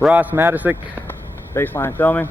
Ross Matiscik, baseline filming.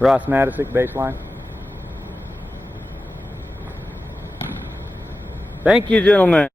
Ross Matiscik, baseline. Thank you, gentlemen.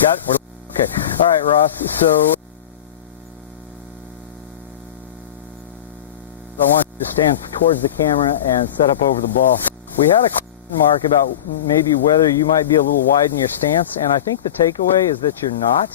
Got it? Okay. All right, Ross. So I want you to stand towards the camera and set up over the ball. We had a question mark about maybe whether you might be a little wide in your stance, and I think the takeaway is that you're not.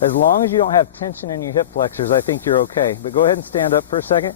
As long as you don't have tension in your hip flexors, I think you're okay. But go ahead and stand up for a second.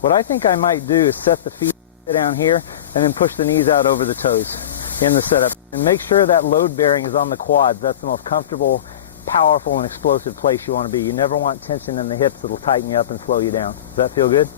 What I think I might do is set the feet down here and then push the knees out over the toes in the setup. And make sure that load bearing is on the quads. That's the most comfortable, powerful, and explosive place you want to be. You never want tension in the hips that'll tighten you up and slow you down. Does that feel good?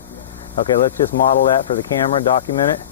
Okay, let's just model that for the camera, document it.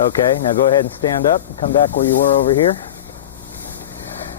Okay, now go ahead and stand up and come back where you were over here.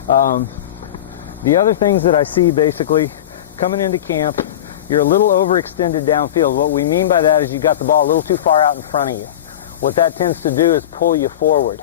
The other things that I see basically coming into camp, you're a little overextended downfield. What we mean by that is you got the ball a little too far out in front of you. What that tends to do is pull you forward.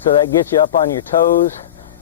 So that gets you up on your toes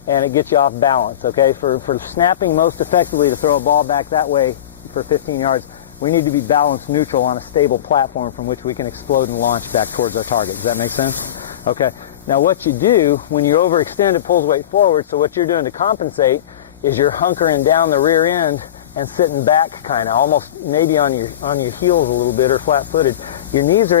and it gets you off balance, okay? For snapping most effectively to throw a ball back that way for 15 yards, we need to be balance neutral on a stable platform from which we can explode and launch back towards our target. Does that make sense? Okay. Now what you do when you overextend, it pulls weight forward, so what you're doing to compensate is you're hunkering down the rear end and sitting back kind of, almost maybe on your heels a little bit or flat-footed. Your knees are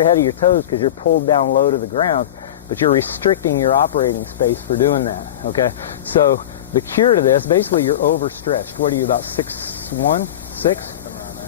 ahead of your toes because you're pulled down low to the ground, but you're restricting your operating space for doing that, okay? So the cure to this, basically you're overstretched. What are you, about 6'1",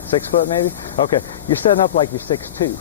6 foot maybe? Okay, you're setting up like you're 6'2".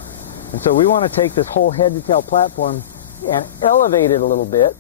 And so we want to take this whole head-to-tail platform and elevate it a little bit.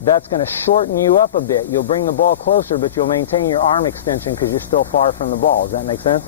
That's going to shorten you up a bit. You'll bring the ball closer, but you'll maintain your arm extension because you're still far from the ball. Does that make sense?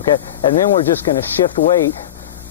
Okay, and then we're just going to shift weight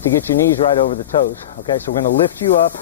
to get your knees right over the toes. Okay, so we're going to lift you up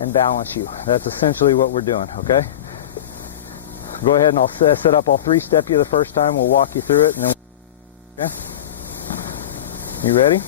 and balance you. That's essentially what we're doing, okay? Go ahead and I'll set up. I'll three-step you the first time. We'll walk you through it. And then, okay? You ready?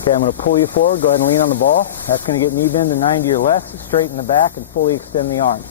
Okay, I'm going to pull you forward. Go ahead and lean on the ball. That's going to get knee bend to 90 to your left, straighten the back, and fully extend the arm.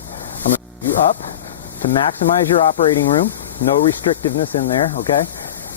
I'm going to move you up to maximize your operating room. No restrictiveness in there, okay?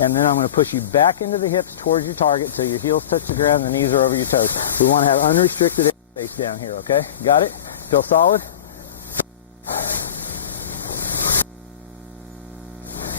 And then I'm going to push you back into the hips towards your target so your heels touch the ground and the knees are over your toes. We want to have unrestricted air space down here, okay? Got it? Still solid?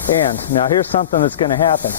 And now here's something that's going to happen.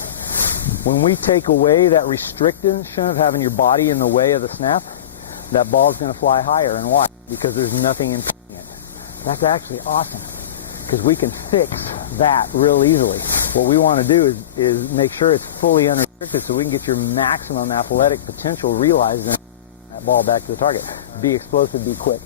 When we take away that restriction of having your body in the way of the snap, that ball's going to fly higher. And why? Because there's nothing impeding it. That's actually awesome because we can fix that real easily. What we want to do is make sure it's fully unrestricted so we can get your maximum athletic potential realized and that ball back to the target. Be explosive, be quick.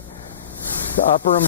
The upper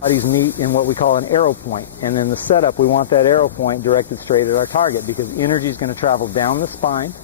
bodies meet in what we call an arrow point, and in the setup we want that arrow point directed straight at our target because energy is going to travel down the spine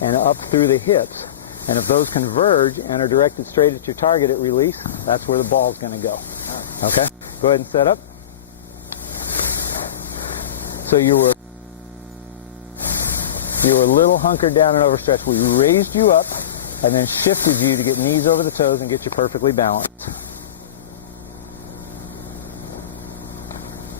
and up through the hips, and if those converge and are directed straight at your target at release, that's where the ball is going to go. Okay, go ahead and set up. So you were a little hunkered down and overstretched. We raised you up and then shifted you to get knees over the toes and get you perfectly balanced.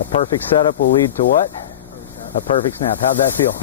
A perfect setup will lead to what? A perfect snap. How'd that feel?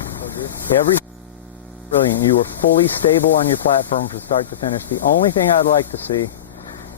Brilliant. You were fully stable on your platform from start to finish. The only thing I'd like to see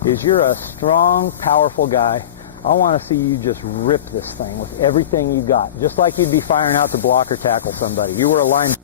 is you're a strong, powerful guy. I want to see you just rip this thing with everything you got, just like you'd be firing out to block or tackle somebody. You were a line.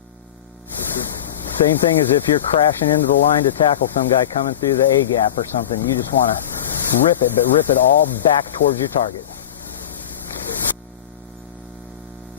Same thing as if you're crashing into the line to tackle some guy coming through the A gap or something. You just want to rip it, but rip it all back towards your target.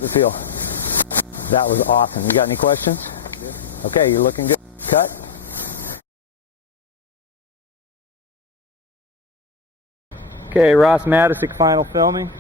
Good feel. That was awesome. You got any questions? Okay, you're looking good. Cut. Okay, Ross Matiscik, final filming.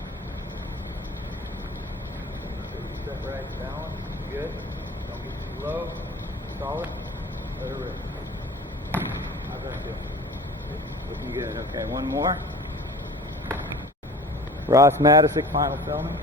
Step right, balance. Good. Don't get too low. Solid. Let it rip. How's that feel? Looking good. Okay, one more. Ross Matiscik, final filming.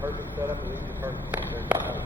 Perfect. perfect setup, at least it's perfect. There's no